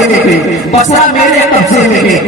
قبضے میں تھے، بصرہ میرے قبضے میں ہے،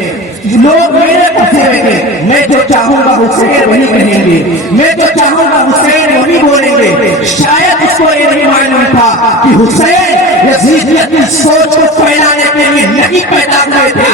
لوگ میرے قبضے میں تھے، میں جو چاہوں گا حسین وہی کہیں گے، میں جو چاہوں گا حسین وہی بولیں گے۔ شاید اس کو یہ نہیں معلوم تھا کہ حسین یزیدیت کی سوچ کو پھیلانے کے لیے نہیں پیدا ہوئے تھے،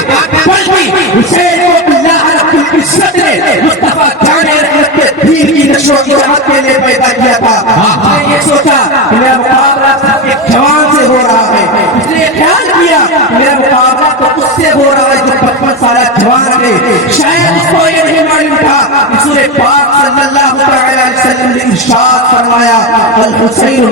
بلکہ حسین کو اللہ رب العزت نے مصطفیٰ جان رحمت کے دین کی نشر و اشاعت کے لیے پیدا کیا تھا۔ آپ نے یہ سوچا کہ میرا مقابلہ صرف ایک جوان سے ہو رہا ہے، اس نے خیال کیا کہ میرا مقابلہ تو اس سے ہو رہا ہے جو 55 سالہ جوان ہے۔ شاید اس کو یہ نہیں معلوم تھا کہ سورہ پاک صلی اللہ علیہ وسلم نے ارشاد فرمایا الحسین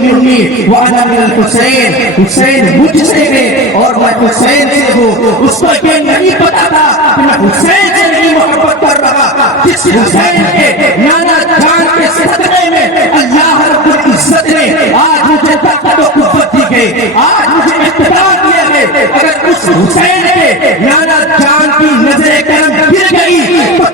منی وانا من الحسین، حسین مجھ سے ہے اور میں حسین سے ہوں۔ اس کو یہ نہیں پتا تھا کہ میں حسین سے نہیں محبت کر رہا، جس حسین کے نانا جان کے صدقے میں اللہ رب العزت نے آج مجھے طاقت و قوت دی ہے، آج مجھے اقتدار دیا ہے۔ اگر اس حسین کے نانا جان کی نظر کرم گر گئی تو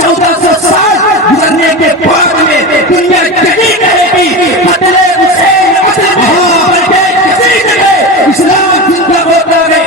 1400 سال گزرنے کے بعد میں دنیا یہی کہے گی قتل حسین قتل نہیں، بلکہ کسی جگہ اسلام زندہ ہوتا ہے۔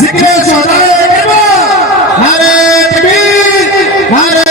ذکر شہدائے کربلا، نعرہ تکبیر، نعرہ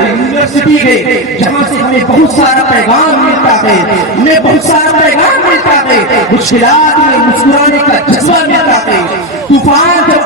یونیورسٹی ہے جہاں سے ہمیں بہت سارا پیغام ملتا ہے، ہمیں بہت سارا پیغام ملتا ہے، مشکلات میں مسکرانے کا جذبہ ملتا ہے، طوفان جب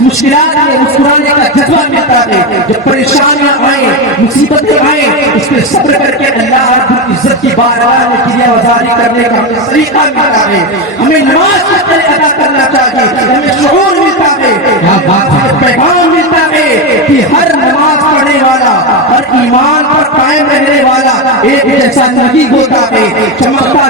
مشکلات میں مسکرانے کا جذبہ ملتا ہے، جب پریشانیاں آئیں مصیبتیں آئیں اس پہ صبر کر کے اللہ رب العزت کی بارگاہ میں کریا وزاری کرنے کا ہمیں طریقہ ملتا ہے، ہمیں نماز کا طریقہ ادا کرنا چاہیے، ہمیں شعور ملتا ہے، ہمیں پیغام ملتا ہے کہ ہر نماز پڑھنے والا، ہر ایمان پر قائم رہنے والا ایک جیسا نہیں ہوتا ہے، چمکتا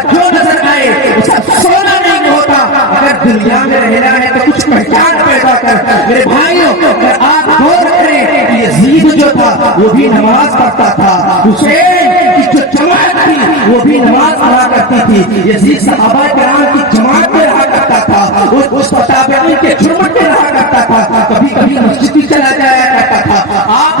جو نظر آئے وہ سب سونا نہیں ہوتا۔ اگر دنیا میں رہنا ہے تو کچھ پہچان پیدا کر۔ میرے بھائیوں اگر آپ غور کریں کہ یزید جو تھا وہ بھی نماز پڑھتا تھا، حسین کی جو جماعت تھی وہ بھی نماز پڑھا کرتی تھی، یزید صحابہ کرام کی جماعت میں رہا کرتا تھا، وہ اس تابعین کے جھرمٹ میں رہا کرتا تھا، کبھی کبھی مسجد بھی چلا جایا کرتا تھا، آپ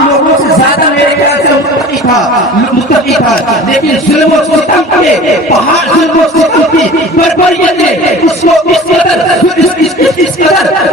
لوگوں سے زیادہ میرے خیال سے متقی تھا، لیکن ظلم و ستم کے پہاڑ، ظلم و ستم کی بربریت نے اس کو اس قدر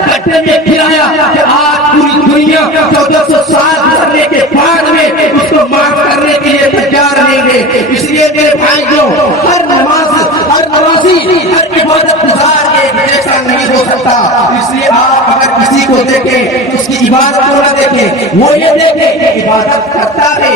گڈھے میں گرایا کہ آج پوری دنیا 1400 سال گزرنے کے بعد میں اس کو معاف کرنے کے لیے تیار نہیں ہے۔ اس لیے میرے بھائیوں ہر نمازی، ہر عبادت گزار ایک جیسا نہیں ہو سکتا، اس لیے آپ اگر کسی کو دیکھیں اس کی عبادت کو نہ دیکھیں، وہ یہ دیکھیں کہ عبادت کرتا ہے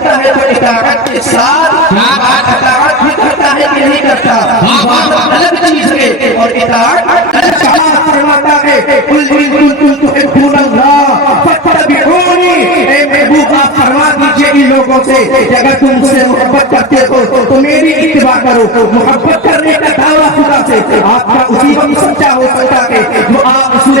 تو اطاعت کے ساتھ اطاعت بھی کرتا ہے کہ نہیں کرتا، عبادت الگ چیز ہے اور اطاعت الگ چیز فرماتا ہے قل ان کنتم تحبون اللہ فاتبعونی، اے محبوب آپ فرما دیجئے ان لوگوں سے کہ اگر تم مجھ سے محبت کرتے ہو تو میری اتباع کرو۔ محبت کرنے کا دعویٰ خدا سے آپ کا اسی وقت سمجھا ہو سکتا ہے جو آپ رسول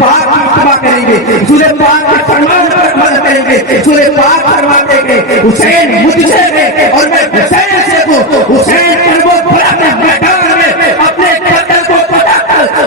پاک کی اتباع کریں گے، رسول پاک کے فرمان پر عمل کریں گے۔ رسول پاک فرماتے ہیں حسین مجھ سے ہے اور میں حسین سے ہوں، حسین پر وہ بڑا میدان میں اپنے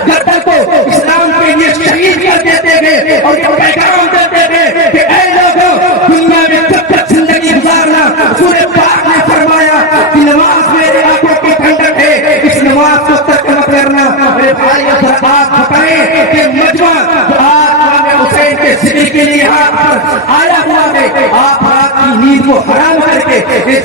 گردن کو اسلام کے لیے شہید کر دیتے ہیں اور یہ پیغام دیتے ہیں کہ اے لوگوں دنیا میں جب تک زندگی گزارنا، رسول پاک نے فرمایا کہ نماز میرے آنکھوں کی ٹھنڈک ہے، اس نماز کو ترک مت کرنا۔ میرے بھائی اگر آپ بتائیں کہ مجمع جو آج امام حسین کے ذکر کے لیے آپ پر آیا ہوا ہے، آپ رات کی نیند کو حرام کر کے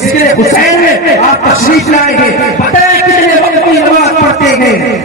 ذکر حسین میں آپ تشریف لائیں گے، بتائیں کتنے وقت کی نماز پڑھتے ہیں،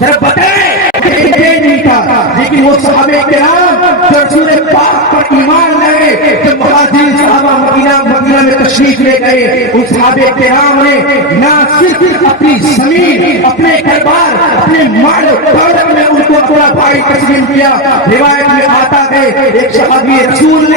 ذرا بتائیں کہ یہ نہیں تھا، لیکن وہ صحابہ کرام جو رسول پاک پر ایمان لائے، جب مہاجرین صحابہ مدینہ میں تشریف لے گئے، ان صحابہ کرام نے نہ صرف اپنی زمین، اپنے گھر بار، اپنے مال دولت میں ان کو اپنا بھائی تسلیم کیا۔ روایت میں آتا ہے ایک صحابی رسول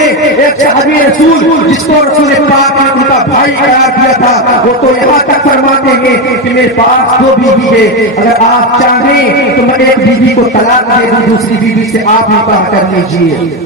جس کو رسول پاک نے ان کا بھائی قرار دیا تھا، وہ تو یہاں تک فرماتے ہیں کہ میرے پاس 2 بیوی ہے، اگر آپ چاہیں تو میں ایک بیوی کو طلاق دے دوں، دوسری بیوی سے آپ نکاح کر لیجیے۔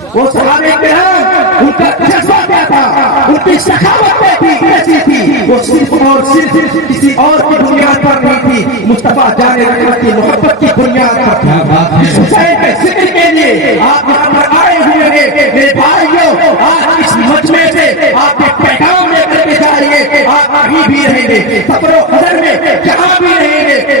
وہ صحابہ کرام ان کا جذبہ کیا تھا، ان کی سخاوت کیسی تھی، وہ صرف اور صرف کسی اور کی بنیاد پر نہیں تھی، مصطفیٰ جان رحمت کی محبت کی بنیاد پر تھی۔ حسین کے ذکر کے لیے آپ یہاں پر آئے ہوئے ہیں میرے بھائیوں، آج اس مجمع سے آپ ایک پیغام لے کر کے جائیے، آپ کہیں بھی بھی رہیں گے, سفر و حضر میں جہاں بھی رہیں گے,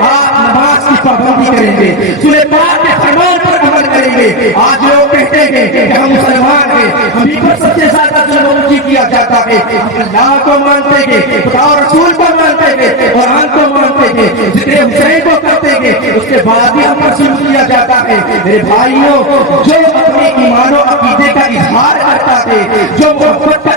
آپ نماز کی پابندی کریں گے, سورہ پاک کے فرمان پر عمل کریں گے. آج لوگ کہتے ہیں کہ ہم مسلمان ہیں, ہمیں پر سب سے زیادہ ظلم کیا جاتا ہے. اللہ کو مانتے ہیں, خدا اور رسول کو مانتے ہیں, قرآن کو مانتے ہیں, ذکر حسین کو کرتے ہیں, اس کے بعد بھی ہم پر ظلم کیا جاتا ہے. میرے بھائیوں, جو اپنے ایمان و عقیدے کا اظہار کرتا ہے, جو محبت کا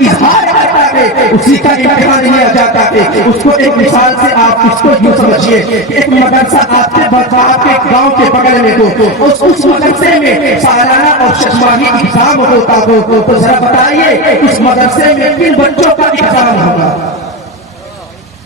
اظہار کرتا ہے, اسی کا امتحان لیا جاتا ہے. اس کو ایک مثال سے آپ اس کو یوں سمجھیے کہ ایک مدرسہ آپ کے گاؤں کے بغل میں ہو, اس مدرسے میں سالانہ اور ششماہی ایگزام ہوتا ہو, تو ذرا بتائیے اس مدرسے میں کن بچوں کا ایگزام ہوگا,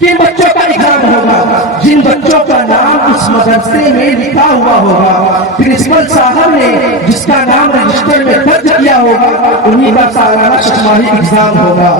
کن بچوں کا ایگزام ہوگا؟ جن بچوں کا نام اس مدرسے میں لکھا ہوا ہوگا, پرنسپل صاحب نے جس کا نام رجسٹر میں درج کیا ہوگا, انہی کا سالانہ ششماہی ایگزام ہوگا.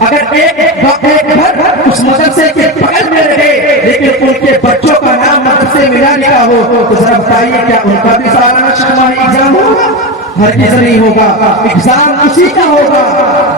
اگر ایک گھر اس مدرسے کے بغل میں رہے لیکن ان کے بچوں کا نام مدرسے میں نہ لکھا ہو, تو ذرا بتائیے کیا ان کا بھی سالانہ ششماہی ایگزام ہوگا؟ ہرگز نہیں ہوگا. ایگزام اسی کا ہوگا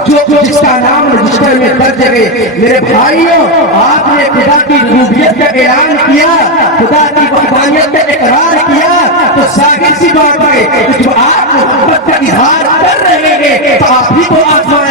جو جس کا نام رجسٹر میں درج ہے. میرے بھائیوں, آپ نے خدا کی ربوبیت کا اعلان کیا, خدا کی وحدانیت کا اقرار کیا, تو ظاہر سی بات ہے کہ جب آپ محبت کا اظہار کر رہے ہیں تو آپ ہی کو آسمان